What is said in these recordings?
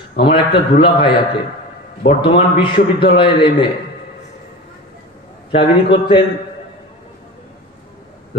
আমার একটা দুলা ভাই আছে, বর্ধমান বিশ্ববিদ্যালয়ের এমএ, চাকরি করতেন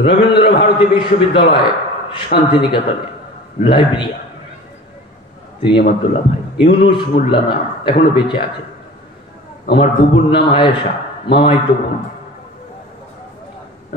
রবীন্দ্র ভারতী বিশ্ববিদ্যালয় শান্তিনিকেতনে, লাইব্রেরিয়ান। তিনি আমার দুলা ভাই, ইউনুস মোল্লা নাম, এখনো বেঁচে আছে। আমার বুবুর নাম আয়েশা, মামাই তো বোন।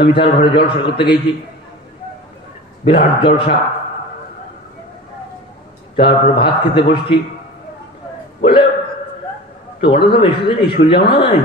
আমি তার ঘরে জলসা করতে গেছি, বিরাট জলসা। তারপর ভাত খেতে বসছি, বলে তো ওরা তো বেশি দিন স্কুল যাও নাই,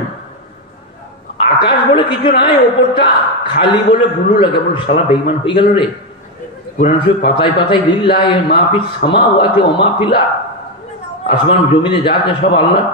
আকাশ বলে কিছু নাই, ওপরটা খালি বলে বুলু লাগে। বলে শালা বেইমান হয়ে গেল রে, কোরআন শরীফ পাতায় পাতায় লিল্লাহ মাহফিস সামাওয়াতি ওয়া মা ফিল আরদ, আসমান জমিনে যা আছে সব আল্লাহ।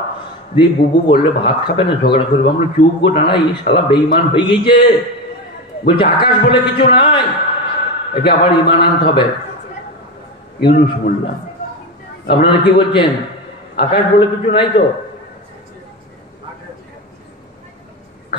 দিয়ে বুবু বললে ভাত খাবে না, ঝগড়া করবে। আমরা চুপ গো টানা, এই শালা বেইমান হয়ে গেছে। বলছে আকাশ বলে কিছু নাই, একে আবার ইমান আনতে হবে। ইউনুস মোল্লা, আপনারা কি বলছেন? আকাশ বলে কিছু নাই তো,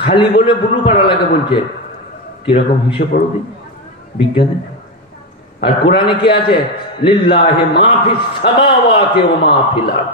খালি বলে বুলু পাড়া লাগে বলছে। কিরকম হিসেব পড়ো দিন বিজ্ঞানে। আর কোরআনে কি আছে? লিল্লাহি মা ফিস সামাওয়াতি ওয়া মা ফিল আরদ,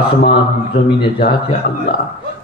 আসমান জমিনে যা আছে আল্লাহ,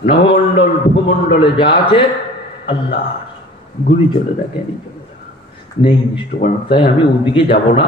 নবমণ্ডল ভূমণ্ডলে যা আছে আল্লাহ। গুলি চলে দেখে নেই নিষ্ঠবান। তাই আমি ওদিকে যাব না,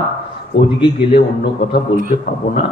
ওদিকে গেলে অন্য কথা বলতে পাবো না।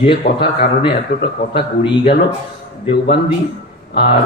যে কথার কারণে এতটা কথা গড়িয়ে গেল, দেওবান্দি আর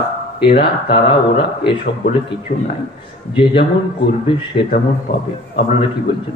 এরা তারা ওরা এসব বলে কিছু নাই। যে যেমন করবে সে তেমন পাবে। আপনারা কি বলছেন?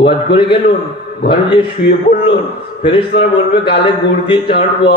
ওয়াজ করে গেলুন, ঘরে যে শুয়ে পড়লুন, ফেরেশতারা বলবে গালে গুড় দিয়ে চাটবো,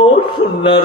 ও সুন্দর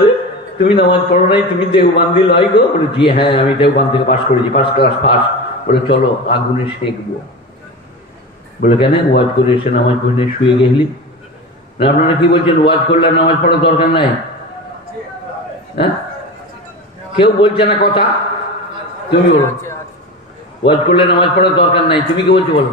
তুমি নামাজ পড়ো নাই, তুমি দেওবান্দি লয় গো। বলে জি হ্যাঁ, আমি দেওবান থেকে পাশ করেছি, ফার্স্ট ক্লাস পাস। বলে চলো আগুনে সেঁকবো। বলে কেন? ওয়াজ করে এসে নামাজ পড়ে শুয়ে গেলি। আপনারা কি বলছেন? ওয়াজ করলে নামাজ পড়ার দরকার নাই? হ্যাঁ, কেউ বলছে না কথা, তুমি বলো। ওয়াজ করলে নামাজ পড়ার দরকার নাই, তুমি কি বলছো বলো?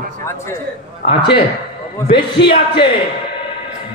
আছে, বেশি আছে।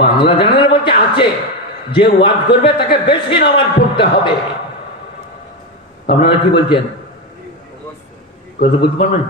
বাংলা জানেন বলছে আছে, যে ওয়াজ করবে তাকে বেশি নামাজ পড়তে হবে। আপনারা কি বলছেন? কথা বলতে পারবেন?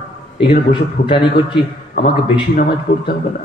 এখানে বসে ফুটানি করছি, আমাকে বেশি নামাজ পড়তে হবে না,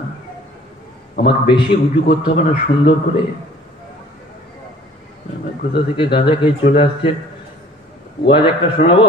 আমাকে বেশি উঁচু করতে হবে না, সুন্দর করে। কোথা থেকে গাঁজা খেয়ে চলে আসছে। ওয়াজ একটা শোনাবো।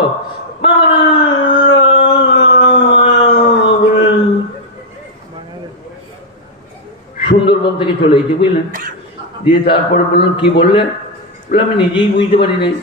সুন্দরবন থেকে চলে এসেছি, বুঝলেন? দিয়ে তারপরে বললেন কি বললেন? বলে আমি নিজেই বুঝতে পারি নাই।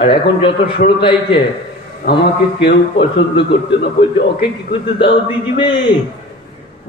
আর এখন যত শ্রোতা আইছে, আমাকে কেউ পছন্দ করতে না, বলছে ওকে কি করতে দাও দিয়ে দিবে।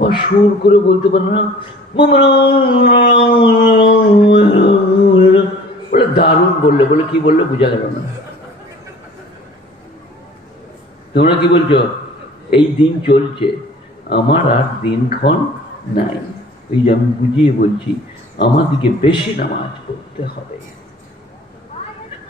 ও সুর করে বলতে পারে না, বলে দারুণ বললে। বলে কি বললে বোঝা গেল না। তোমরা কি বলছো? এই দিন চলছে, আমার আর দিনক্ষণ নাই। ওই যে আমি বুঝিয়ে বলছি, আমাদেরকে বেশি নামাজ পড়তে হবে।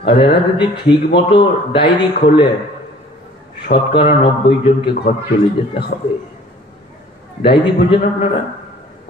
আর এরা যদি ঠিক মতো ডায়েরি খোলে, শতকরা 90 জনকে ঘর চলে যেতে হবে। ডায়েরি বোঝেন আপনারা?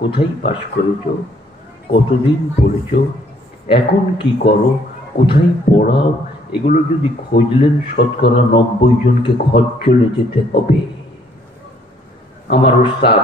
কোথায় পাশ করেছো, কতদিন পড়েছো, এখন কি করো, কোথায় পড়াও, এগুলো যদি খুঁজলেন, শতকরা 90 জনকে ঘর চলে যেতে হবে। আমার উস্তাদ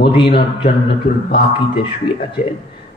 মদিনার জান্নাতুল বাকিতে শুয়ে আছেন,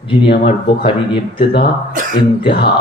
যিনি আমার বুখারীর ইবতিদা ইন্তেহা,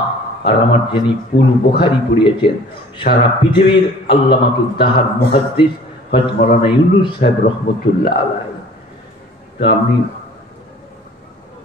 আর আমার যিনি পুরো বুখারী পড়িয়েছেন, সারা পৃথিবীর আল্লামাতুদ দাহার মুহাদ্দিস হযরত মাওলানা ইউনুস সাহেব রহমতুল্লাহ আলাইহি। তা আপনি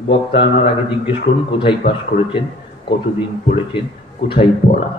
বক্তা আনার আগে জিজ্ঞেস করুন কোথায় পাশ করেছেন, কতদিন পড়েছেন, কোথায় পড়া।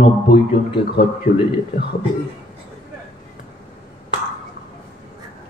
90 জনকে ঘর চলে যেতে হবে।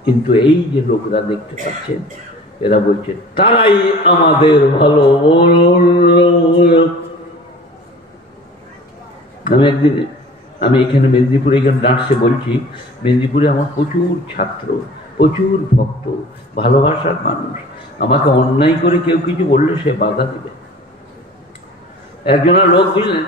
কিন্তু এই যে লোকরা দেখতে পাচ্ছেন, এরা বলছে তারাই আমাদের ভালো। আমি এখানে মেদিনীপুরে এখানে ডান্সে বলছি, মেদিনীপুরে আমার প্রচুর ছাত্র, প্রচুর ভক্ত, ভালোবাসার মানুষ। আমাকে অন্যায় করে কেউ কিছু বললে সে বাধা দিবে। একজনের লোক, বুঝলেন?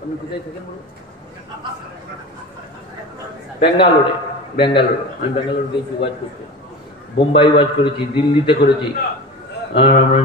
আপনি কোথায় থাকেন? বেঙ্গালোরে। আমি ব্যাঙ্গালোর গেছি ওয়াজ করতে, বোম্বাই ওয়াজ করেছি, দিল্লিতে করেছি। আর আমরা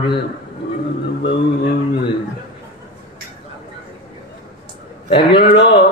একজন লোক,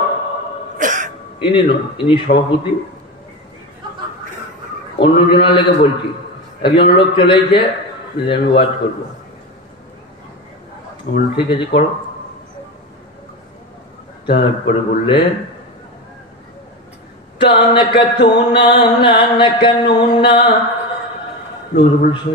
ইনি নন, ইনি সভাপতি, অন্যজনের লেগে বলছি। একজন লোক চলে এসে আমি ওয়াজ করবো, বলল ঠিক আছে করো। তারপরে বললে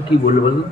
কি বললো বলুন।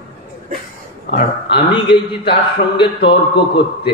আর আমি গেছি তার সঙ্গে তর্ক করতে,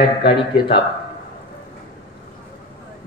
এক গাড়ি কেতাব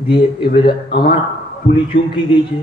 দিয়ে। এবারে আমার পুলি চৌকি গেছে,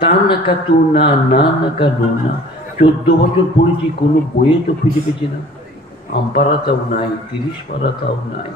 তা নাকা তু না, না নাকা নো না। 14 বছর পড়েছি, কোনো বইয়ে তো খুঁজে পেছি না। আমপাড়াটাও নাই, 30 পাড়াটাও নাই,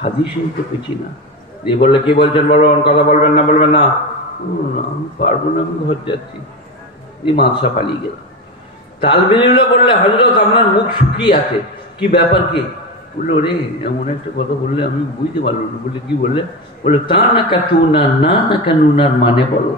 হাদিসেও তো পেছি না। দিয়ে বললে কি বলছেন বলুন, কথা বলবেন না বলবেন না? আমি পারবো না, আমি ঘর যাচ্ছি। দিয়ে মাদশা পালিয়ে গেল। তালবেলিরা বললে হযরত আপনার মুখ শুকিয়ে আছে, কি ব্যাপার কি? বললো রে এমন একটা কথা বললে আমি বুঝতে পারলো না। বললে কি বললে? বললো তা নাকা তু না, না নাকা নুনার মানে বলো।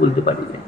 বলতে পারি না।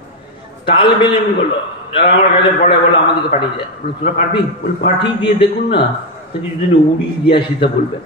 তালবেলিম গুলো যারা আমার কাছে পড়ে বলো আমাদেরকে পাঠিয়ে দেয়। বলে তোরা পারবি? বলে পাঠিয়ে দিয়ে দেখুন না, কিছুদিন উড়িয়ে দিয়ে আসি তা বলবেন।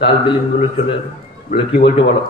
তালবেলিম গুলো চলে এলো। বলে কি বলছো বলো?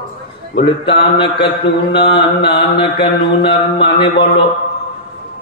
বলে তা নাকা তু না, না নাকা নুনার মানে বলো।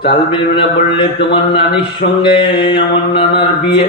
তালবেলিমরা বললে তোমার নানির সঙ্গে আমার নানার বিয়ে।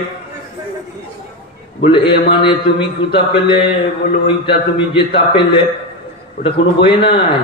বলে এ মানে তুমি কোথা পেলে? বলে ওইটা তুমি যেটা পেলে, ওটা কোনো বইয়ে নাই।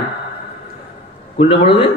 কোনটা বলো দেন?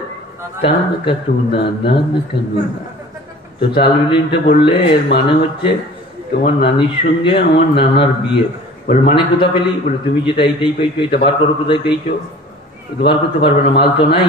তা নাকা তু না, না নাকা নুনা। তো তালবেলিমটা বললে এর মানে হচ্ছে তোমার নানির সঙ্গে আমার নানার বিয়ে। বলে মানে কোথা পেলি? বলে তুমি যেটা এইটাই পেয়েছো, এটা বার করো কোথায় পেয়েছো। বার করতে পারবে না, মাল তো নাই।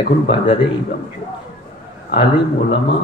এখন বাজারে এই দাম চলছে। আলেম ওলামা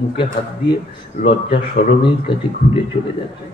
মুখে হাত দিয়ে লজ্জা শরমের কাছে ঘুরে চলে যাচ্ছে।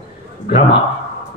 গ্রামার,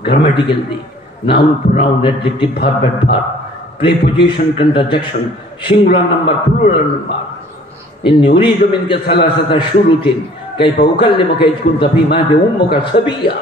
গ্রামাটিক্যাল দিক, noun pronoun adjective verb adverb, preposition conjunction, singular number plural number. ইন্নী উরিদু মিনকা সালাসাতা শুরুতিন কাইফা উকাল্লিমুকা ইয কুনতা ফী মাহদি উম্মুকা সাবিয়্যা।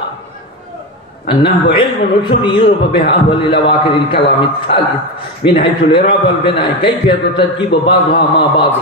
النحو علم أصولي يعرف بأحوال الأواخر الكلام الثالث من حيث الإعراب والبناء كيفية تركيب بعضها مع بعض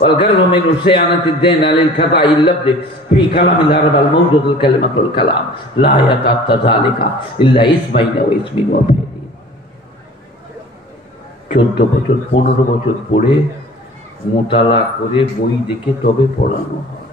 والغرض من صيانة الدين للقطع اللفظ في كلام العرب الموجود الكلمة والكلام لا يتأتى ذلك إلا اسمين واسم وفعل। 14 বছর 15 বছর পড়ে মোতালা করে বই দেখে তবে পড়ানো হয়।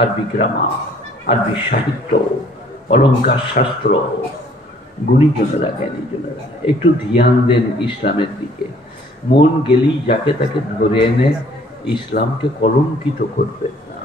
আরবি গ্রামার, আরবি সাহিত্য, অলঙ্কার শাস্ত্র। গুণীজনেরা জ্ঞানীজনেরা একটু ধ্যান দেন ইসলামের দিকে। মন গেলেই যাকে তাকে ধরে এনে ইসলামকে কলঙ্কিত করবে না।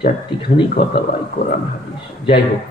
4টিখানি কথা লয় কোরআন হাদিস। যাই হোক,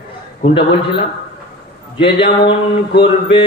কোনটা বলছিলাম? যে যেমন করবে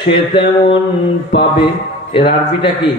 সে তেমন পাবে। এর আরবিটা কি?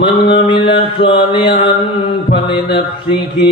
মান আমিলা সালিহান ফালিনাফসিহি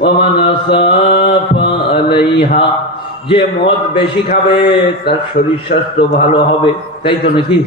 ওয়া মান আসাআ ফাআলাইহা। যে মদ বেশি খাবে তার শরীর স্বাস্থ্য ভালো হবে, তাই তো নাকি?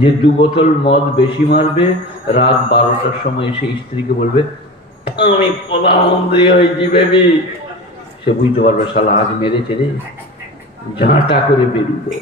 যে 2 বোতল মদ বেশি মারবে, রাত 12টার সময় এসে স্ত্রীকে বলবে আমি প্রধানমন্ত্রী হয়েছি বেবি, সে বুঝতে পারবে শালা আজ মেরেছে রে, ঝাঁটা করে বেরোবে।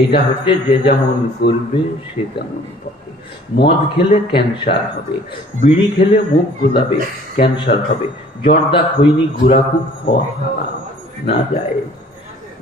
এইটা হচ্ছে যে যেমন করবে সে তেমন পাবে। মদ খেলে ক্যান্সার হবে, বিড়ি খেলে মুখ গোলাবে, ক্যান্সার হবে। জর্দা খৈনি গুড়া খুব খাওয়া না যায়।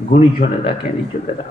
গুণীজনেরা জ্ঞানীজনেরা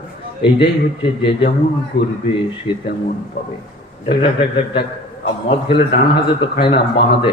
এইটাই হচ্ছে যে যেমন করবে সে তেমন পাবে। ডাক ডাক ডাক ডাক ডাক। আর মদ খেলে ডান হাতে তো খায় না, বাঁ হাতে।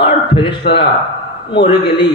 আর ফেরেশতারা মরে গেলি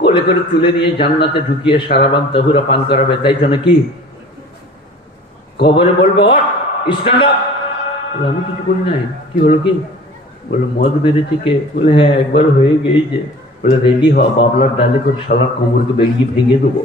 কোলে করে তুলে নিয়ে জান্নাতে ঢুকিয়ে সারাবান তহুরা পান করাবে, তাই তো নাকি? কবরে বলবে স্ট্যান্ড আপ। আমি কিছু করি নাই। কি হলো কি? বলে মদ মেরেছে কে? বলে হ্যাঁ একবার হয়ে গিয়েছে। বলে রেডি হ, বাবলার ডালে করে শালার কোমরকে বেরিয়ে ভেঙে দেবো।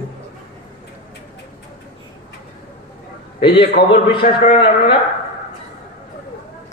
এই যে কবর বিশ্বাস করেন আপনারা?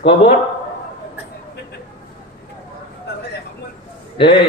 কবর এই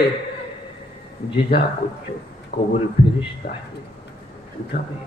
যে যা করছো কবরে ফেরেশতা উঠাবে।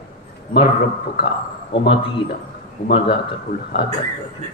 মার রব্বুকা ওমা দীনুকা ওমা যাতাকুল হাযার রাজুল।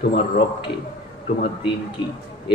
তোমার রবকে, তোমার দিন কি,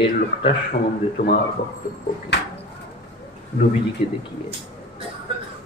এর লোকটার সম্বন্ধে তোমার বক্তব্য কি? নবীজিকে দেখিয়ে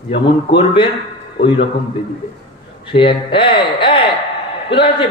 যেমন করবেন ওই রকম বেরিয়ে। সে এক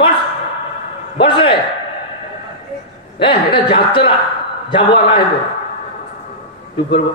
বস বসে, এটা যাত্রা, যাবো আর আসবো। চুপ করবো।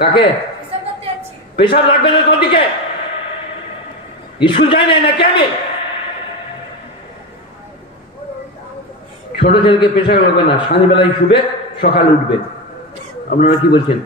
কাকে? পেশাব লাগবে না কোন দিকে? স্কুল যায় নাই নাকি আমি? ছোট ছেলেকে পেশাব লাগবে না, সন্ধ্যাবেলায় শুবে সকালে উঠবে। আপনারা কি বলছেন?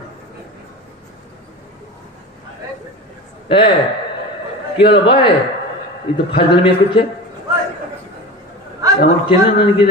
কি হলো ভাই? এই তো ফাজলামি করছে। আমার চেনে না নাকি?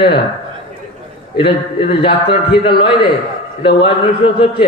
এটা এটা যাত্রা থিয়েটার লয় রে, এটা ওয়াজ নসিহত হচ্ছে।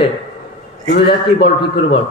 তুমি যাচ্ছি, বল ঠিক করে বল।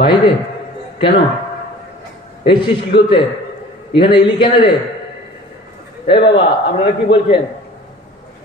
বাইরে কেন এসছিস? কি করতে এখানে এলি কেন রে? এই বাবা, আপনারা কি বলছেন?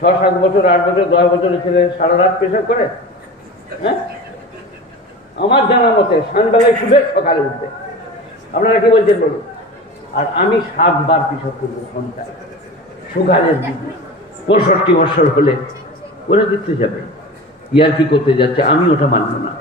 6-7 বছর, 8 বছর, 10 বছরের ছেলে সারা রাত পেশাব করে? হ্যাঁ, আমার জানা মতে সন্ধ্যাবেলায় শুবে সকালে উঠবে। আপনারা কি বলছেন বলুন? আর আমি 7 বার পেশাব করবো ঘন্টায় সকালের দিকে। 65 বছর হলে ওরা দেখতে যাবে, ইয়ার কি করতে যাচ্ছে। আমি ওটা মানবো না,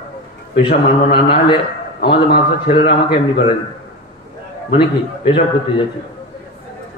পেশাব মানবো না। না হলে আমাদের মাথার ছেলেরা আমাকে এমনি করে না, মানে কি পেশাব করতে যাচ্ছি,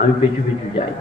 আমি পেছু পেছু যাই,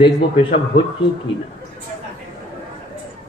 দেখবো পেশাব হচ্ছে কি না।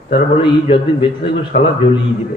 তারা বলে এই যতদিন বেঁচে থাকবে শালা জ্বলিয়ে দিবে,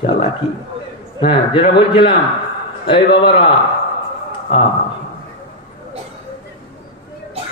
চালাকি। হ্যাঁ, যেটা বলছিলাম, এই বাবারা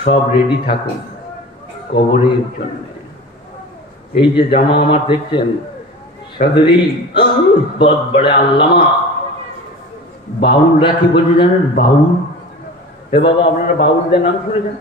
সব রেডি থাকুন কবরের জন্য। এই যে জামা আমার দেখছেন, সাদরি বড় আল্লামা বাউলরা কি বলছে জানেন? বাউল। হে বাবা, আপনারা বাউলদের নাম শুনেছেন?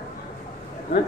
হ্যাঁ,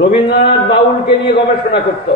রবীন্দ্রনাথ বাউলকে নিয়ে গবেষণা করত,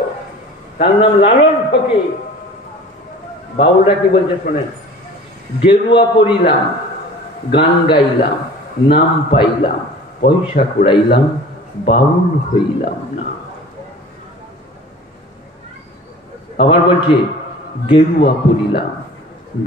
তার নাম লালন ফকির। বাউলরা কি বলছে শোনেন? গেরুয়া পরিলাম, গান গাইলাম, নাম পাইলাম, পয়সা কুড়াইলাম, বাউল হইলাম না। আবার বলছি, গেরুয়া পরিলাম,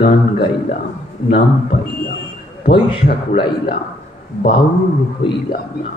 গান গাইলাম, নাম পাইলাম, পয়সা কুড়াইলাম, বাউল হইলাম না।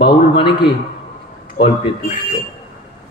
বাউল মানে কি? অল্পে তুষ্ট,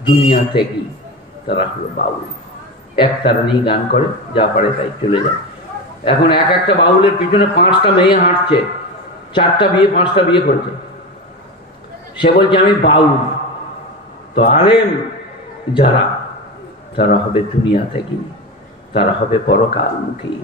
দুনিয়া থেকে তারা হলো বাউল। এক তারা নিয়ে গান করে, যা পারে তাই চলে যায়। এখন একটা বাউলের পিছনে 5টা মেয়ে হাঁটছে, 4টা বিয়ে, 5টা বিয়ে করছে। সে বলছে আমি বাউল। তো আলেম যারা, তারা হবে দুনিয়া থেকে, তারা হবে পরকালমুখী।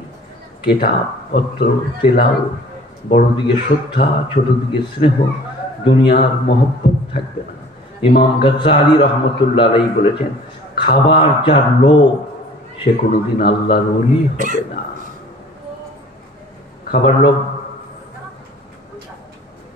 কেতাব পত্র তেলাও, বড় দিকে শ্রদ্ধা, ছোট দিকে স্নেহ, দুনিয়ার মহব্বত থাকবে না। ইমাম গজ্জালি রহমতুল্লাহ আলাইহি বলেছেন, খাবার যার লোভ সে কোনোদিন আল্লাহর ওলি হবে না। খাবার লোভ,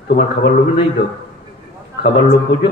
তোমার খাবার লোভে নেই তো? খাবার লোভ বোঝো?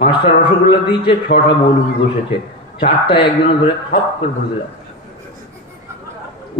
5টা রসগোল্লা দিয়েছে, 6টা মৌলবি বসেছে, 4টা একজনে ধরে খপ করে ধরে যাচ্ছে।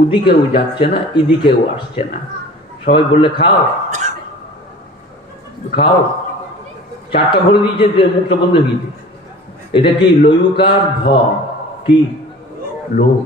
ওদিকেও যাচ্ছে না, এদিকেও আসছে না। সবাই বললে খাও খাও, 4টা ভরে দিয়েছে, মুখটা বন্ধ হয়ে গিয়েছে। এটা কি? লয়ুকার ভ, কি লোভ।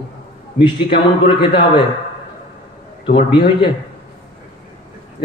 মিষ্টি কেমন করে খেতে হবে? তোমার বিয়ে হয়েছে?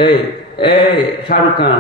এই এই শাহরুখ খান,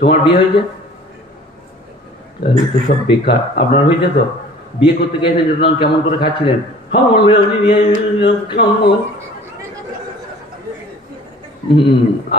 তোমার বিয়ে হয়েছে? তাহলে তো সব বেকার। আপনার হয়েছে তো? বিয়ে করতে গিয়েছেন যখন কেমন করে খাচ্ছিলেন?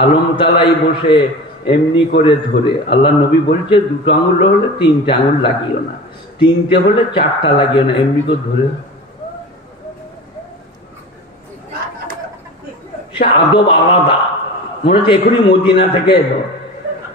আলমতালাই বসে এমনি করে ধরে, আল্লাহ নবী বলছে 2টো আঙুল হলে 3টে আঙুল লাগিও না, 3টে হলে 4টা লাগিও না, এমনি করে ধরে। সে আদব আলাদা, মনে হচ্ছে এখনই মদিনা থেকে এলো।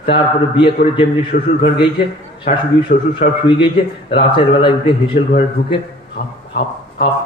তারপরে বিয়ে করে যেমনি শ্বশুর ঘর গেছে, শাশুড়ি শ্বশুর সব শুয়ে গেছে, রাতের বেলায় উঠে হেসেল ঘরে ঢুকে হাপ হাপ হাপ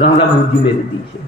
রাঁধা মুরগি মেরে দিয়েছে।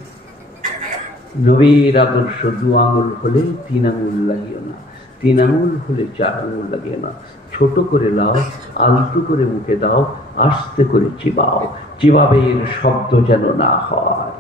নবীর আদর্শ 2 আঙুল হলে 3 আঙুল লাগিও না, 3 আঙুল হলে 4 আঙুল লাগিও না। ছোট করে লাও, আলতু করে মুখে দাও, আস্তে করে চিবাও, চিবাবের শব্দ যেন না হয়।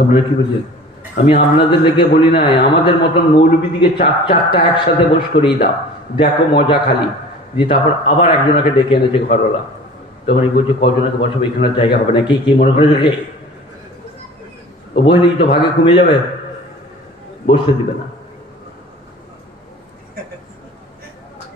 আপনারা কি বলছেন? আমি আপনাদের লেগে বলি নাই, আমাদের মতন মৌলবী দিকে 4টা একসাথে বস করেই দাও, দেখো মজা খালি। দিয়ে তারপর আবার একজনকে ডেকে এনেছে ঘরওয়ালা, তখন বলছে কজনকে বসাবো, এখানে জায়গা হবে না। কি কি মনে করে রে? ও বসলেই তো ভাগে কমে যাবে, বসতে দিবে না,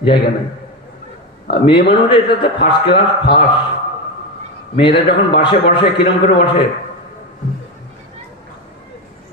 জায়গা নেই। মেয়ে মানুষের এটাতে ফার্স্ট ক্লাস ফার্স্ট। মেয়েরা যখন বাসে বসে কিরম করে বসে?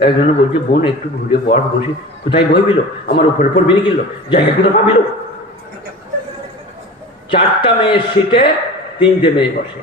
একজনে বলছে বোন একটু ঘুরে বস, বসি। কোথায় বই বিল? আমার উপরে পড়বি নি কিনলো, জায়গা কোথায় পাবিল? 4টা মেয়ের সিটে 3টে মেয়ে বসে,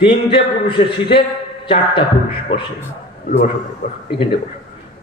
3টে পুরুষের সিটে 4টা পুরুষ বসে। বসো বসো, এখানে বসো,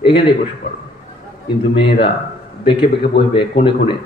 এখানে বসে পড়ো। কিন্তু মেয়েরা বেঁকে বেঁকে বসবে কোণে কোণে।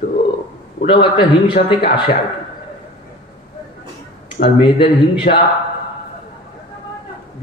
তো ওটাও একটা হিংসা থেকে আসে আর কি। আর মেয়েদের হিংসা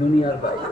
দুনিয়ার বাইরে,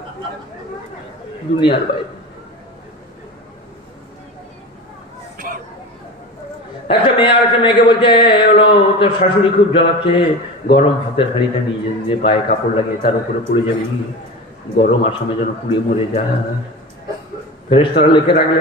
দুনিয়ার বাইরে। একটা মেয়ে আর একটা মেয়েকে বলছে, হলো তোর শাশুড়ি খুব জ্বলাচ্ছে, গরম হাতের হাঁড়িটা নিয়ে যে পায়ে কাপড় লাগে তার উপরে পড়ে যাবি, গরম আসামে যেন পুড়ে মরে যায়। ফেরেশতারা লিখে রাখলে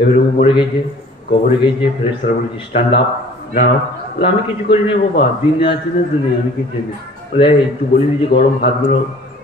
এবারে ও মরে গেছে, কবরে গেছে, ফেরেশতারা বলেছে স্ট্যান্ড আপ, দাঁড়াও। বলে আমি কিছু করিনি বাবা, দিনে আছে না দুনিয়া, আমি কিছু জানি। বলে একটু বলিনি যে গরম ভাতগুলো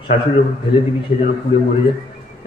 শাশুড়ি ফেলে দিবি সে যেন পুড়ে মরে যায়?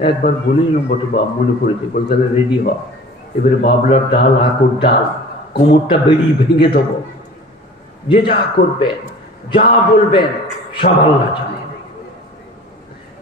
একবার বলেই বটে বাপ, মনে পড়েছে। বলে তাহলে রেডি হ, এবারে বাবলার ডাল আকুর ডাল, কোমরটা বেরিয়ে ভেঙে দেবো। যে যা করবেন, যা বলবেন সব আল্লাহ জানেন।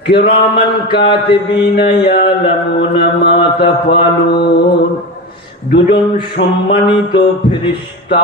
কিরামান কাতিবিনা ইয়ালামুনা মা তাফআলুন, দুজন সম্মানিত ফেরেশতা,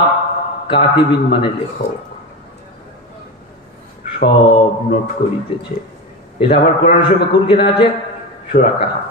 কাতিবিন মানে লেখক, সব নোট করিতেছে। এটা আবার কোরআন শরীফে কোন কিনা আছে? সূরা কাহফ।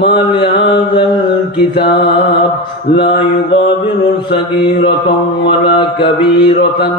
মা লিহাযাল কিতাব লা ইউগাদিরু সাগীরাতান ওয়ালা কাবীরাতান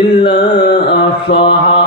ইল্লা আহসাহা,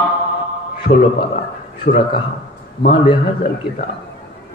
16 পারা সূরা কাহফ। মা লিহাযাল কিতাব,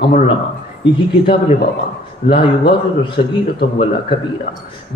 আমলনামা, কি কিতাব রে বাবা, লা ইউগাদিরু সাগীরাতান ওয়ালা কাবীরা,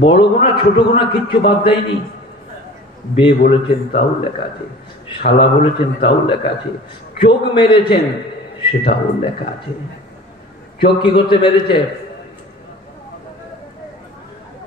বড় গুনাহ ছোট গুনাহ কিচ্ছু বাদ দেয়নি। বে বলেছেন তাও লেখা আছে, শালা বলেছেন তাও লেখা আছে, চোখ মেরেছেন সেটাও লেখা আছে। চোখ কি করতে মেরেছে?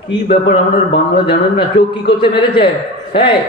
কি ব্যাপার, আপনার বাংলা জানেন না? চোখ কি করতে মেরেছে? হ্যাঁ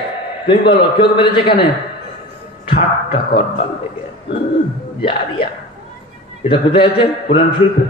তুমি বলো, চোখ মেরেছে কেন? ঠাট্টা করবার লেগে। জারিয়া, এটা কোথায় আছে? কোরআন শরীফে।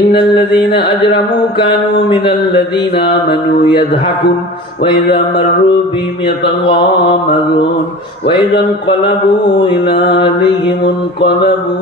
ইন্নাল্লাযীনা আজরামু কানু মিনাল্লাযীনা আমানু ইয়াযহাকুন ওয়া ইযা মাররু বিহিম ইয়াতাগামাযুন ওয়া ইযা ইনকালাবু ইলা আহলিহিম ইনকালাবু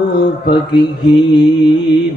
ফাকিহিন।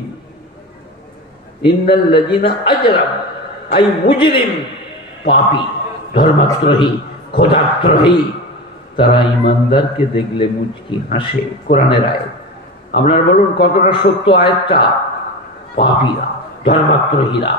ইন্নাল্লাযীনা আজরামু আই মুজরিম, পাপী, ধর্মাত্রহী, খোদাত্রহী, তারা ইমানদারকে দেখলে মুচকি হাসে। কোরআনের আয়াত। আপনারা বলুন কতটা সত্য আয়াতটা? পাপীরা, ধর্মাত্রহীরা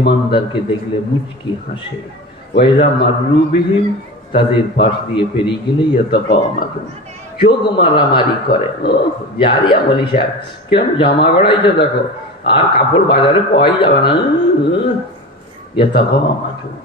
ইমানদারকে দেখলে মুচকি হাসে। ওয়াইজা মাররু বিহিম, তাদের পাশ দিয়ে পেরিয়ে গেলে ইয়াতাগামাযুন, চোখ মারামারি করে। ও জারিয়া বলি সাহেব কিরম জামা গড়াইছে দেখো, আর কাপড় বাজারে পাওয়াই যাবে না। ইয়াতাগামাযুন,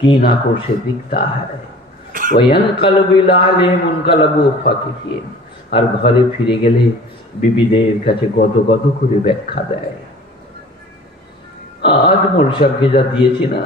কি না করছে দিকতা হ্যায়। ওয়া ইয়ানকালবু ইলা আহলিহিম ইনকালাবু ফাকিহিন, আর ঘরে ফিরে গেলে বিবিদের কাছে গদ গদ করে ব্যাখ্যা দেয়। আজ মোরসাবকে যা দিয়েছি না,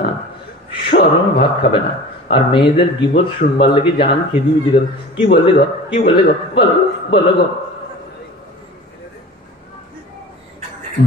স্মরণ ভাত খাবে না। আর মেয়েদের গিবত শুনবার লেগে জান খেদি উঠে গেল। কি বললে গো, কি বললে গো, বলো বলো গো।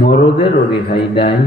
মরদেরও রেহাই নাই,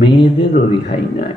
মেয়েদেরও রেহাই নাই।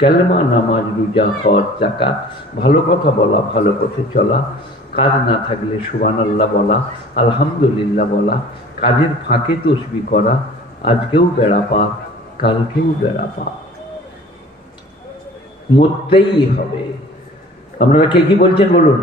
কালেমা, নামাজ, রোজা, হজ, যাকাত, ভালো কথা বলা, ভালো পথে চলা, কাজ না থাকলে সুবহানাল্লাহ বলা, আলহামদুলিল্লাহ বলা, কাজের ফাঁকে তসবিহ করা, আজকেও বেড়া পাক, কালকেও বেড়া পাক। মরতেই হবে। আপনারা কে কি বলছেন বলুন?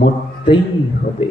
মরতেই হবে।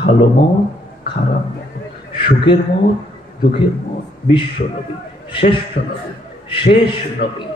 ভালো মত, খারাপ মত, সুখের মত, দুঃখের মত। বিশ্ব নবী, শ্রেষ্ঠ নবী, শেষ নবী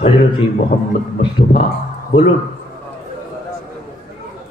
হযরত মুহাম্মদ মুস্তাফা। বলুন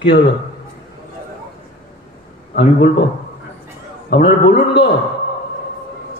কি হলো? আমি বলবো? আপনারা বলুন গো,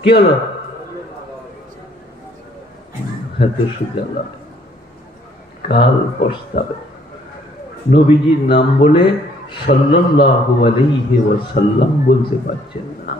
কি হলো? এত সুখের কাল পস্তাবে। নবীজির নাম বলে সাল্লাল্লাহু আলাইহি ওয়াসাল্লাম বলতে পারছেন না।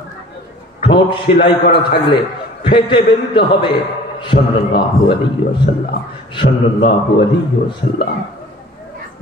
ঠোঁট সেলাই করা থাকলে ফেটে বেরোতে হবে সাল্লাল্লাহু আলাইহি ওয়াসাল্লাম, সাল্লাল্লাহু আলাইহি ওয়াসাল্লাম।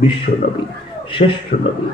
বিশ্ব নবী, শ্রেষ্ঠ নবী,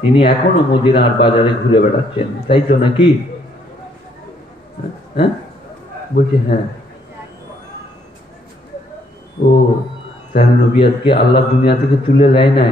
তিনি এখনো মদিনার বাজারে ঘুরে বেড়াচ্ছেন, তাই তো নাকি? হ্যাঁ বলছে হ্যাঁ। ও তাহলে নবী আজকে আল্লাহ দুনিয়া থেকে তুলে নেয় না,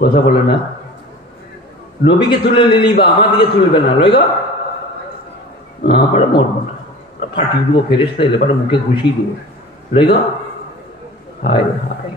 কথা বলে না? নবীকে তুলে নিলি বা আমাদিকে তুলবে না, লইগ আমরা মরবো না। ফাটিয়ে দেবো, ফেরেস্তা এলে পরে মুখে ঘুষিয়ে দেবো। লেগো হায় হায়।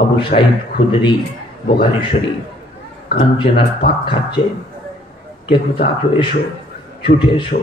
আবু সাইদ খুদরি, বুখারী শরীফ, কাঁদছেন আর পাক খাচ্ছেন। কে কোথা আছো, এসো, ছুটে এসো।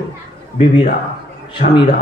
বিবিরা, স্বামীরা,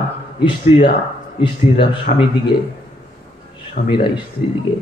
স্ত্রীরা, স্ত্রীরা স্বামী দিকে, স্বামীরা স্ত্রী দিকে,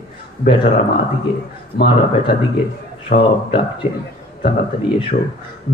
বেটারা মা দিকে, মারা বেটা দিকে, সব ডাকছেন তাড়াতাড়ি এসো,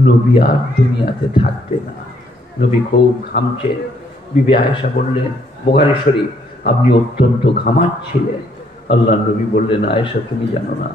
নবী আর দুনিয়াতে থাকবে না। নবী খুব ঘামছেন। বিবি আয়েশা বললেন, বুখারী শরীফ, আপনি অত্যন্ত ঘামাচ্ছিলেন। আল্লাহ নবী বললেন, আয়েশা তুমি জানো না,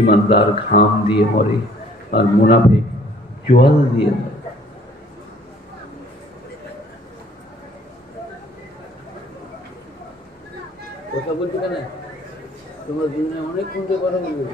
ইমানদার ঘাম দিয়ে মরে আর মুনাফিক জল দিয়ে মরে। কথা বলছো কেন তোমরা দুজনে? অনেকক্ষণ থেকে কথা বলবো।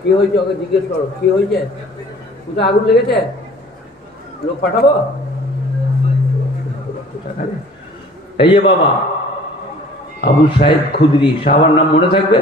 কি হয়েছে ওকে জিজ্ঞেস করো, কি হয়েছে? কোথায় আগুন লেগেছে? লোক পাঠাবো? এই যে বাবা আবু সাইদ খুদরি, সাহাবার নাম মনে থাকবে,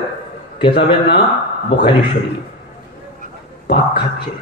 কেতাবের নাম বুখারী শরীফ। পাক খাচ্ছে,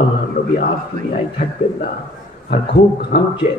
আল্লাহ নবী আর দুনিয়ায় থাকবেন না, আর খুব ঘামছেন।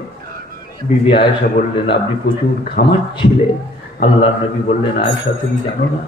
বিবি আয়েশা বললেন, আপনি প্রচুর ঘামাচ্ছিলেন। আল্লাহ নবী বললেন, আয়েশা তুমি জানো না,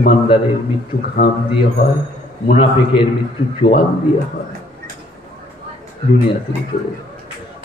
ইমানদারের মৃত্যু ঘাম দিয়ে হয়, মুনাফিকের মৃত্যু জোয়াল দিয়ে হয়। দুনিয়া থেকে চলে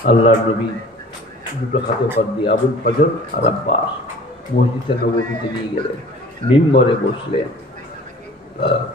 আল্লাহ নবী দুটো হাতে পর দিয়ে আবুল ফজর আর আব্বাস মসজিদে নববীতে নিয়ে গেলেন। মিম্বরে বসলেন,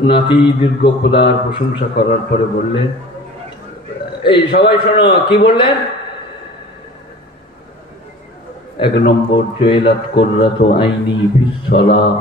নাতি দীর্ঘ খোদার প্রশংসা করার পরে বললেন, এই সবাই শোনো, কি বললেন? 1 নম্বর, জয়লাত কুররাতু আইনি ফিস সালাহ,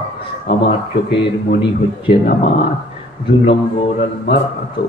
আমার চোখের মনি হচ্ছে নামাজ। 2 নম্বর, আল মারআতু,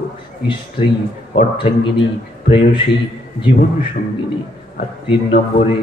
স্ত্রী, অর্ধাঙ্গিনী, প্রেয়সী, জীবন সঙ্গিনী। আর 3 নম্বরে,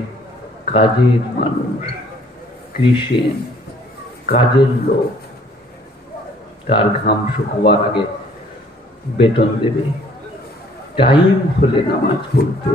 কাজের মানুষ, কৃষেন, কাজের লোক, তার ঘাম শুকোবার আগে বেতন দেবে, টাইম হলে নামাজ পড়বে,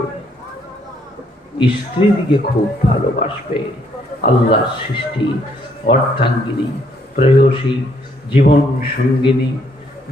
স্ত্রীদিকে খুব ভালোবাসবে, আল্লাহর সৃষ্টি, অর্ধাঙ্গিনী, প্রেয়সী, জীবন সঙ্গিনী,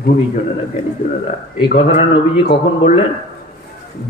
গুণীজনেরা, জ্ঞানীজনেরা। এই কথাটা নবীজি কখন বললেন?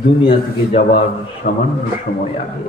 দুনিয়া থেকে যাওয়ার সামান্য সময় আগে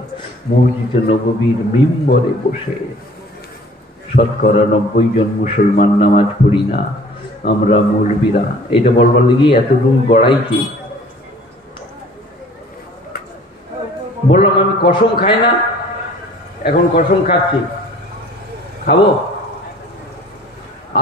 মসজিদে নববীর মিম্বরে বসে। শতকরা 90 জন মুসলমান নামাজ পড়ি না আমরা মৌলবীরা। এটা বলবার লেগে এতটুকু গড়াইছি। বললাম আমি কসম খাই না, এখন কসম খাচ্ছি, খাবো।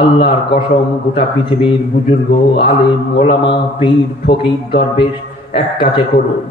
আল্লাহর কসম, গোটা পৃথিবীর বুজুর্গ, আলেম, ওলামা, পীর, ফকির, দরবেশ এক কাছে করুন,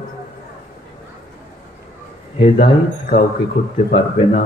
হেদায়েত কাউকে করতে পারবে না।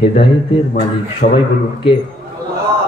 হেদায়েতের মালিক সবাই বলুন কে?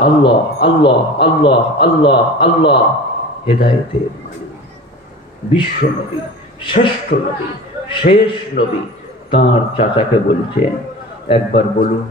আল্লাহ, আল্লাহ, আল্লাহ, আল্লাহ, আল্লাহ। হেদায়েতের মালিক বিশ্ব নবী, শ্রেষ্ঠ নবী, শেষ নবী, তাঁর চাচাকে বলছেন, একবার বলুন,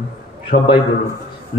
সবাই বলুন,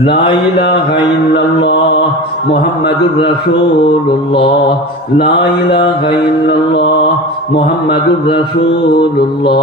লা ইলাহা ইল্লাল্লাহ মুহাম্মাদুর রাসূলুল্লাহ, লা ইলাহা ইল্লাল্লাহ মুহাম্মাদুর রাসূলুল্লাহ।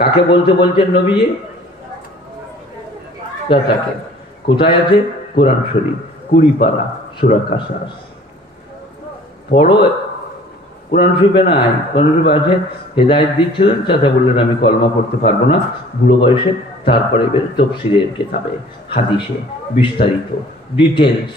কাকে বলতে বলছেন নবীজি? চাচাকে। কোথায় আছে? কোরআন শরীফ 20 পারা সূরা কাসাস পড়ো। কোরআন শরীফে নাই, কোরআন শরীফে আছে। হেদায়েত দিচ্ছিলেন, চাচা বললেন আমি কলমা পড়তে পারবো না বুড়ো বয়সে। তারপরে বের তাফসীরের কিতাবে, হাদিসে বিস্তারিত ডিটেলস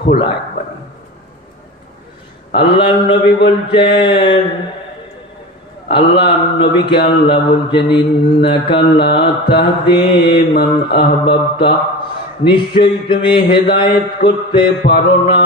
খোলা একবারে। আল্লাহর নবী বলছেন, আল্লাহর নবীকে আল্লাহ বলছেন, ইন্নাকা লা তাহদি মান আহবাবতা, নিশ্চয়ই তুমি হেদায়েত করতে পারো না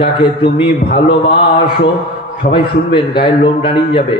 যাকে তুমি ভালোবাসো। সবাই শুনবেন, গায়ের লোম দাঁড়িয়ে যাবে।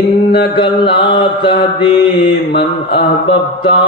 ইন্নাকা লা তাহদি মান আহবাবতা,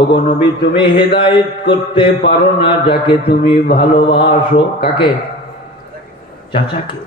ওগো নবী তুমি হেদায়েত করতে পারো না যাকে তুমি ভালোবাসো। কাকে? চাচাকে,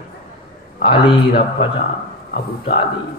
আলীর আব্বাজান আবু তালিব।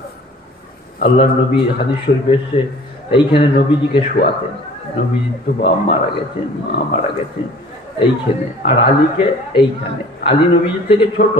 আল্লাহর নবী হাদিস শরীফে এসেছে, এইখানে নবীজিকে শোয়াতেন। নবীজি তো বাবা মারা গেছেন, মা মারা গেছেন, এইখানে, আর আলীকে এইখানে। আলী নবীজির থেকে ছোট,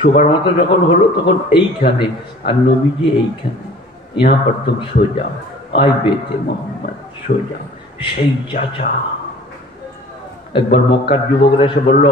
শোবার মতো যখন হলো তখন এইখানে, আর নবীজি এইখানে। ইহা পর তুম সো যাও, আই বেতে মোহাম্মদ সো যাও। সেই চাচা। একবার মক্কার যুবকরা এসে বলল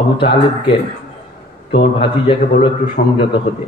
আবু তালিবকে, তোমার ভাতিজাকে বলো একটু সংযত হতে।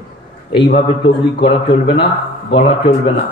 এইভাবে তবলিগ করা চলবে না, বলা চলবে না।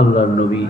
আল্লাহর নবী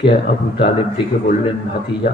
কে আবু তালেব ডেকে বললেন, ভাতিজা,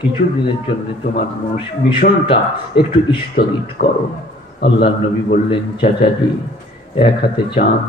কিছু দিনের জন্য তোমার মিশনটা একটু স্থগিত করো। আল্লাহর নবী বললেন, চাচাজি, এক হাতে চাঁদ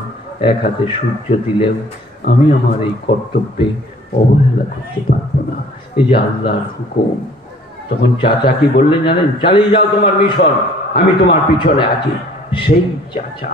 এক হাতে সূর্য দিলেও আমি আমার এই কর্তব্যে অবহেলা করতে পারবো না, এই যে আল্লাহর হুকুম। তখন চাচা কি বললেন জানেন? চালিয়ে যাও তোমার মিশন, আমি তোমার পিছনে আছি। সেই চাচা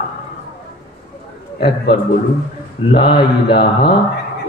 একবার বলুন, লা ইলাহা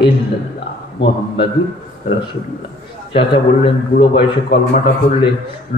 ইল্লাল্লাহ মুহাম্মাদুর রাসূলুল্লাহ। চাচা বললেন, বুড়ো বয়সে কলমাটা পড়লে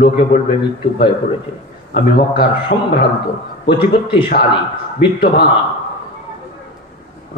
লোকে বলবে মৃত্যু ভয় পড়েছে, আমি মক্কার সম্ভ্রান্ত প্রতিপত্তিশালী বিত্তবান,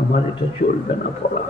আমার এটা চলবে না পড়া,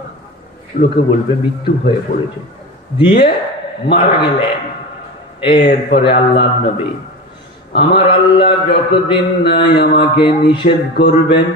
লোকে বলবে মৃত্যু হয়ে পড়েছে, দিয়ে মারা গেলেন। এরপরে আল্লাহর নবী, আমার আল্লাহ যতদিন নাই আমাকে নিষেধ করবেন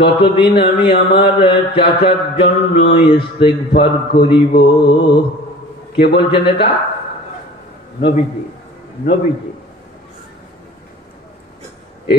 ততদিন আমি আমার চাচার জন্য ইস্তেগফার করিব। কে বলছেন এটা? নবীজি, নবীজি।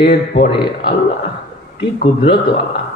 এরপরে আল্লাহ কি কুদরত আল্লাহ,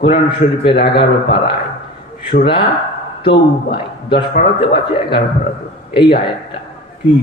কোরআন শরীফের 11 পারায় সূরা তৌবায়, 10 পারাতেও আছে, 11 পারাতেও এই আয়াতটা কি,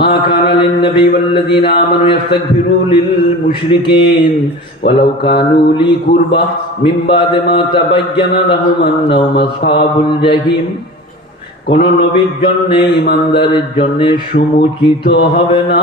মা কানা লিন-নবী ওয়াল্লাযীনা আমানু ইস্তাগফিরু লিল-মুশরিকিন ওয়ালাউ কানু লি কুরবা মিন বাদি মা তাবায়্যানা লাহুম আন্নাহুম আসহাবুল জাহিম। কোন নবীর জন্য, ইমানদারের জন্য সমুচিত হবে না।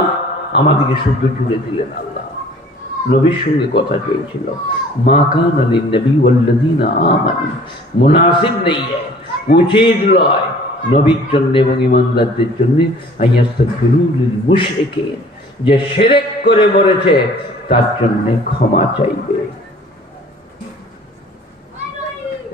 আমাদেরকে শুদ্ধ জুড়ে দিলেন আল্লাহ, নবীর সঙ্গে কথা চলছিল, মা কানা লিন-নবী ওয়াল্লাযীনা আমানু, মুনাসিব নেই, উচিত নয় নবীর জন্য এবং ইমানদারদের জন্য আইয়াস্তাগফিরু লিল-মুশরিকিন, যে শিরক করে মরেছে তার জন্য ক্ষমা চাইবে।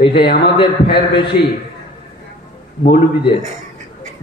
এটাই আমাদের ফের বেশি মৌলবীদের,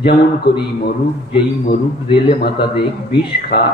যেমন করি মরুক, যেই মরুক রেলে মাথা দেখ, বিষ খা,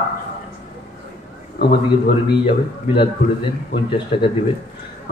আমাদেরকে ধরে নিয়ে যাবে, মিলাদ করে দেন, 50 টাকা দেবে।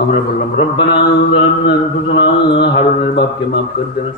আমরা বললাম, রব্বানা যালামনা আনফুসানা, হারুনের বাপকে মাফ করে দেন।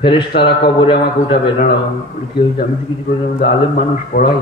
ফেরেশতারা কবরে আমাকে উঠাবে, দাঁড়াও, কি হয়েছে? আমি তো কিছু করি না, আলেম মানুষ, পড়াই।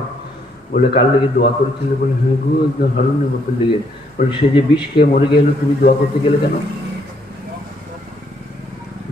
বলে, কার লেগে দোয়া করেছিলে? বলে, হ্যাঁ গো, একদম হারুনের বাপের লেগে। বলে, সে যে বিষ খেয়ে মরে গেল, তুমি দোয়া করতে গেলে কেন?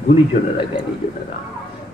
গুণীজনেরা, জ্ঞানীজনেরা,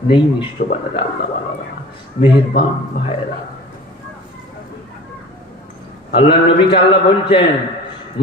নেই নিষ্ঠবানেরা, আল্লাহওয়ালারা, মেহেরবান ভাইয়েরা, আল্লাহর নবীকে আল্লাহ বলছেন,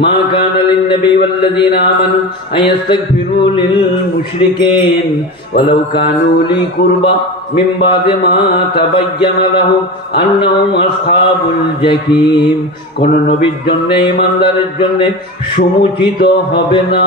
মা কানা লিন-নবী ওয়াল্লাযীনা আমানু আইয়াস্তাগফিরু লিল-মুশরিকিন ওয়ালাউ কানু লি কুরবা মিন বাদি মা তাবায়্যানা লাহুম আন্নাহুম আসহাবুল জাহিম। কোন নবীর জন্য, ইমানদারের জন্য সমুচিত হবে না,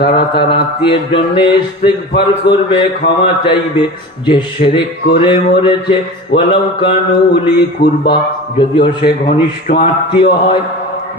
তারা তার আত্মীয়ের জন্য ইস্তেগফার করবে, ক্ষমা চাইবে, যে শিরক করে মরেছে। ওয়ালাউ কানু লি কুরবা, যদিও সে ঘনিষ্ঠ আত্মীয় হয়,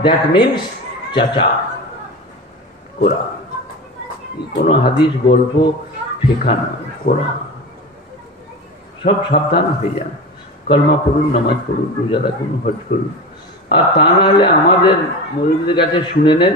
দ্যাট মিনস চাচা। কোরআন, কোন হাদিস গল্প ফেকা নয়, কোরআন। সব সাবধান হয়ে যান, কলমা পড়ুন, নামাজ পড়ুন, রোজা রাখুন, হজ করুন। আর তা না হলে আমাদের মুরব্বিদের কাছে শুনে নেন,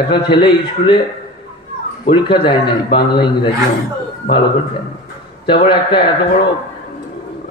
একটা ছেলে স্কুলে পরীক্ষা দেয় নাই, বাংলা ইংরাজি অঙ্ক ভালো করে দেয় না, তারপরে একটা এত বড়,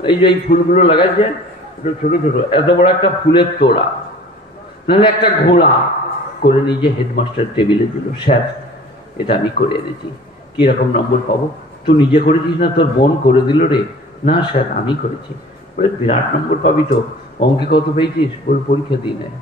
এই যে এই ফুলগুলো লাগাচ্ছে ছোট ছোট, এত বড় একটা ফুলের তোড়া, নাহলে একটা ঘোড়া করে নিজে হেডমাস্টার টেবিলে দিল, স্যার এটা আমি করে এনেছি, কিরকম নম্বর পাবো? তুই নিজে করেছিস না, তোর বোন করে দিল রে? না স্যার আমি করেছি। বলে, বিরাট নম্বর পাবি তো, অঙ্কে কত পেয়েছিস? বলে, পরীক্ষা দিই নাই।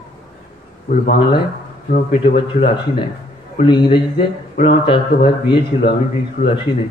বলে, বাংলায়? তোমার পেটে বাচ্ছিল, আসি নাই। বলে, ইংরেজিতে? বলে, আমার চাচাতো ভাইয়ের বিয়ে ছিল, আমি তো স্কুল আসি নাই।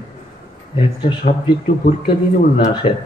একটা সাবজেক্টও পরীক্ষা দিইনি? বলে, না স্যার,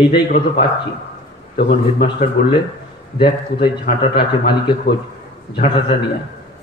এইটাই কত পাচ্ছি। তখন হেডমাস্টার বললে, দেখ কোথায় ঝাঁটাটা আছে, মালিকে খোঁজ, ঝাঁটাটা নিয়ে।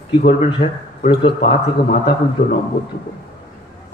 কি করবেন স্যার? বলে, তোর পা থেকে মাথা পর্যন্ত নম্বর দেবো,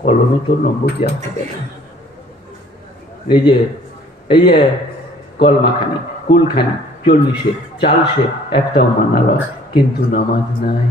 কলমে তোর নম্বর দেওয়া হবে না। এই যে কলমাখানি, কুলখানি 40-এ, চালসে একটাও মানা লয়, কিন্তু নামাজ নাই।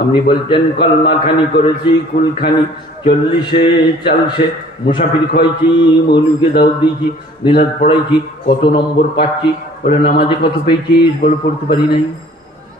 আপনি বলছেন কলমাখানি করেছি, কুলখানি 40-এ, চালসে, মুসাফির খাইছি, মৌলবীকে দাওয়াত দিয়েছি, মিলাদ পড়াইছি, কত নম্বর পাচ্ছি? বলে, নামাজে কত পেয়েছিস? বলে, পড়তে পারি নাই।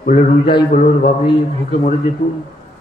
বলে, রোজাই? বলে, ওর বাপরে ভুকে মরে যেত,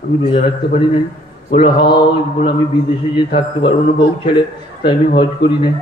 আমি রোজা রাখতে পারি নাই। বলে, হজ? বলে, আমি বিদেশে যে থাকতে পারবো না বউ ছেড়ে, তাই আমি হজ করি নাই।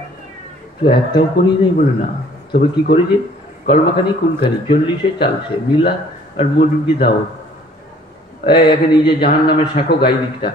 তো একটাও করি নাই? বলে, না। তবে কি করেছে, কলমাখানি কোনখানি 40-এ 40 মিলা আর মুরগি দাও, একে নিজে জাহান নামে শেখো গাই দিকটা,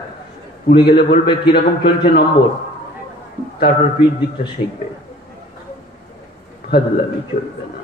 পুড়ে গেলে বলবে কিরকম চলছে নম্বর, তারপর পিঠ দিকটা শেখবে। ফাজলামি চলবে না।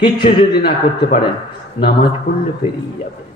কিচ্ছু যদি না করতে পারেন, নামাজ পড়লে পেরিয়ে যাবেন,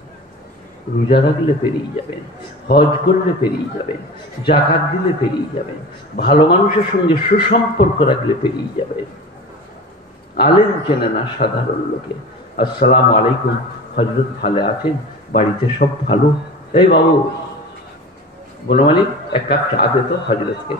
রোজা রাখলে পেরিয়ে যাবেন, হজ করলে পেরিয়ে যাবেন, জাকাত দিলে পেরিয়ে যাবেন, ভালো মানুষের সঙ্গে সুসম্পর্ক রাখলে পেরিয়ে যাবেন। আলেম চেনে না সাধারণ লোকে। আসসালামু আলাইকুম, হজরত ভালো আছেন, বাড়িতে সব ভালো? এই বাবু বলো মালিক, 1 কাপ চা দে তো হজরতকে,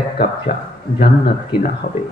1 কাপ চা, জান্নাত কিনা হবে।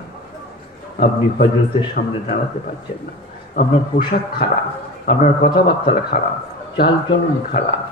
আপনি হজরতের সামনে দাঁড়াতে পারছেন না, আপনার পোশাক খারাপ, আপনার কথাবার্তা খারাপ, চাল চলন খারাপ,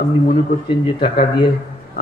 আপনি মনে করছেন যে টাকা দিয়ে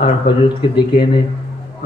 আর হজরতকে ডেকে এনে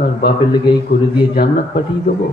আর বাপের লেগে এই করে দিয়ে জান্নাত পাঠিয়ে দেবো?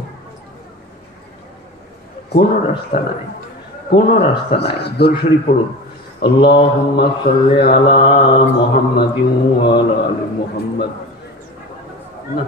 কোনো রাস্তা নাই, কোনো রাস্তা নাই। দরুদ শরীফ পড়ুন, আল্লাহুম্মা সাল্লি আলা মুহাম্মাদিন ওয়া আলা আলি মুহাম্মাদ না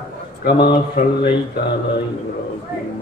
কামা সাল্লাইতা আলা ইব্রাহিম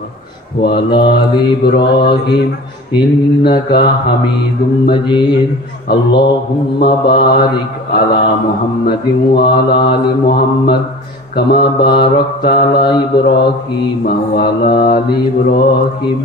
ওয়া আলা আলি ইব্রাহিম ইন্নাকা হামিদুম মাজিদ। আল্লাহুম্মা বারিক আলা মুহাম্মাদিন ওয়া আলা আলি মুহাম্মাদ কামা বারাকতা আলা ইব্রাহিম ওয়া আলা আলি ইব্রাহিম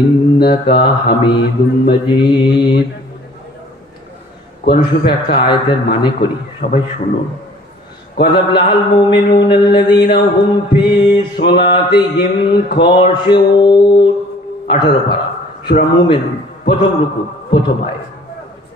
ইন্নাকা হামিদুম মাজিদ। কোন সুফে একটা আয়াতের মানে করি, সবাই শুনুন। قد أفلح المؤمنون الذين هم في صلاتهم خاشعون। 18 পারা সূরা মুমিনুন, প্রথম রুকু, প্রথম আয়াত।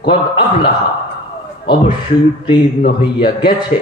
কদ আফলাহা, অবশ্যই উত্তীর্ণ হইয়া গেছে,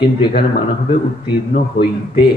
কিন্তু এখানে মানে হবে উত্তীর্ণ হইবে।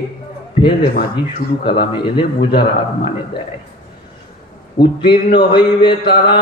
ফেলে মাঝি শুরু কালামে এলে মুজারার মানে দেয়। উত্তীর্ণ হইবে তারা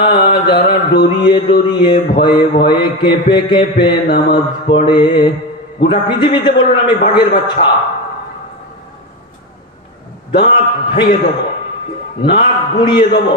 যারা ডরিয়ে ডরিয়ে ভয়ে ভয়ে কেঁপে কেঁপে নামাজ পড়ে। গোটা পৃথিবীতে বলুন আমি বাঘের বাচ্চা, দাঁত ভেঙে দেব, নাক গুঁড়িয়ে দেব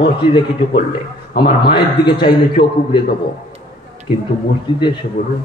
মসজিদে কিছু করলে, আমার মায়ের দিকে চাইলে চোখ উগড়ে দেব, কিন্তু মসজিদে এসে বলুন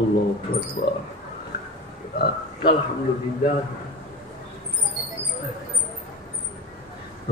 আল্লাহু আকবার, আলহামদুলিল্লাহ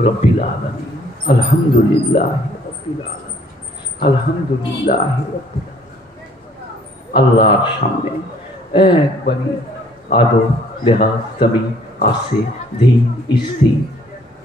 রব্বিল আলামিন, আলহামদুলিল্লাহ রব্বিল আলামিন, আলহামদুলিল্লাহ রব্বিল আলামিন। আল্লাহর সামনে একবারই আদর, লেহাজ, তামি, আসে, ধীন, ইস্তি,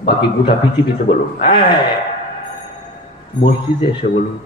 বাকি গোটা পৃথিবীতে বলুন মসজিদে এসে বলুন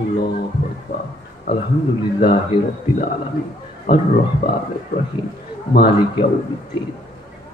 আল্লাহু আকবার, আলহামদুলিল্লাহ রব্বিল আলামিন, আর রহমানির রহিম, মালিক ইয়াউমিদ্দিন।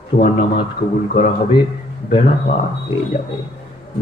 তোমার নামাজ কবুল করা হবে, বেড়া পার হয়ে যাবে।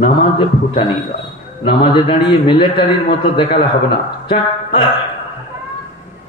নামাজে ফুটানি নয়, নামাজে দাঁড়িয়ে মিলিটারির মতো দেখালে হবে না।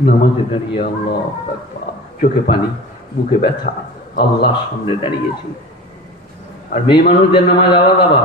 নামাজে দাঁড়িয়ে আল্লাহু আকবার, চোখে পানি, বুকে ব্যথা, আল্লাহর সামনে দাঁড়িয়েছি। আর মেয়ে মানুষদের নামাজ আলাদা। বা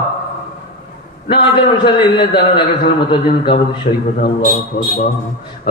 নামাজের অনুসারে তারা রাগে সালাম মোতাজ্জিন কাবুল শরীফ আল্লাহু আকবার,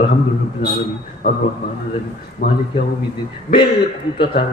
আলহামদুলিল্লাহ আর রহমানির রহিম, মালিক ইয়াউমিদ্দিন। বেল কুটা তার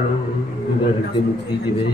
মুক্তি দিবে।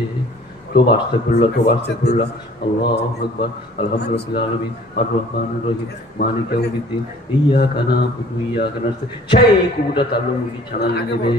তো বাঁচতে করল আল্লাহু আকবার, আলহামদুলিল্লাহ আলামিন, আর রহমানির রহিম, মালিক ইয়াউমিদ্দিন, ইয়াকা না'বুদু ওয়া ইয়াকা নাস্তাঈন। সেই কুটা তার মুড়ি ছানা নেবে,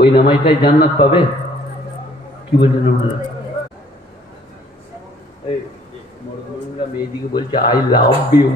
ওই নামাজটাই জান্নাত পাবে। কি বলছেন আপনারা? মেয়েদিকে বলছে আই লাভ ইউ,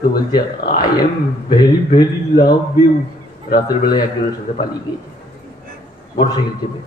তো বলছে I am very very love you. রাতের বেলায় একজনের সাথে পালিয়ে গিয়েছে মোটরসাইকেল চেপে,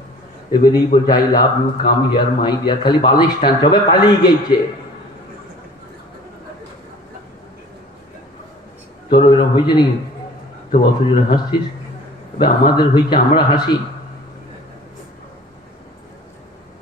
এবারেই বলছে I love you, come here my dear, খালি বালিশ টানছে, হবে পালিয়ে গিয়েছে। তোর এরকম হয়েছে নাকি? তো অত জোরে হাসছিস? আমাদের হয়েছে, আমরা হাসি।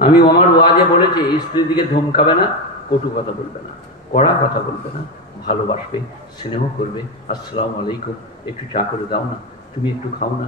আমি আমার ওয়াজে বলেছি, স্ত্রীর দিকে ধমকাবে না, কটু কথা বলবে না, কড়া কথা বলবে না, ভালোবাসবে, স্নেহ করবে। আসসালামু আলাইকুম, একটু চা করে দাও না, তুমি একটু খাও না।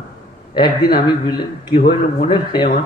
একদিন আমি বললেন কি হইলো মনে নেই আমার,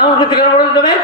এমন কিছু কেন বলে তবে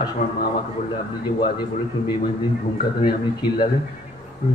আসমার মা আমাকে বললে আপনি যে ওয়াজে বলেছেন মেয়ে দিন ধমকাতে নেই, আপনি চিল্লালেন।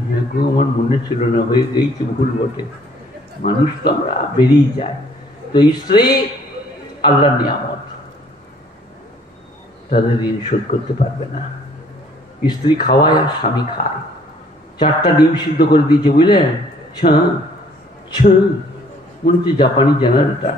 হ্যাঁ গো, আমার মনে ছিল না, হয়ে গেছে, ভুল বটে। মানুষ তো আমরা বেরিয়ে যায়। তো স্ত্রী আল্লাহর নিয়ামত, তাদের ঋণ শোধ করতে পারবে না। স্ত্রী খাওয়ায় আর স্বামী খায়। 4টা ডিম সিদ্ধ করে দিয়েছে বুঝলেন, মনে হচ্ছে জাপানি জেনারেটর,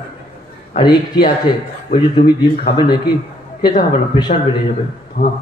আর একটি আছে বলছে তুমি ডিম খাবে নাকি, খেতে হবে না, প্রেশার বেড়ে যাবে। হ্যাঁ,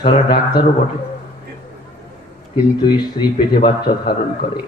সারা ডাক্তারও বটে। কিন্তু স্ত্রী পেটে বাচ্চা ধারণ করে,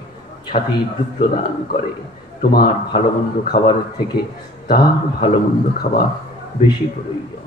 ছাতির দুগ্ধ দান করে, তোমার ভালো মন্দ খাবারের থেকে তার ভালো মন্দ খাবার বেশি প্রয়োজন।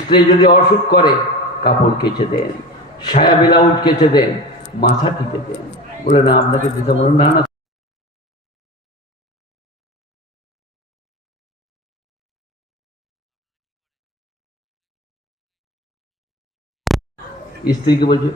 স্ত্রী যদি অসুখ করে, কাপড় কেচে দেন, সায়া ব্লাউজ কেচে দেন, মাথা টিপে দেন। বলে না আপনাকে দিতে, বলে না না। স্ত্রীকে বলছে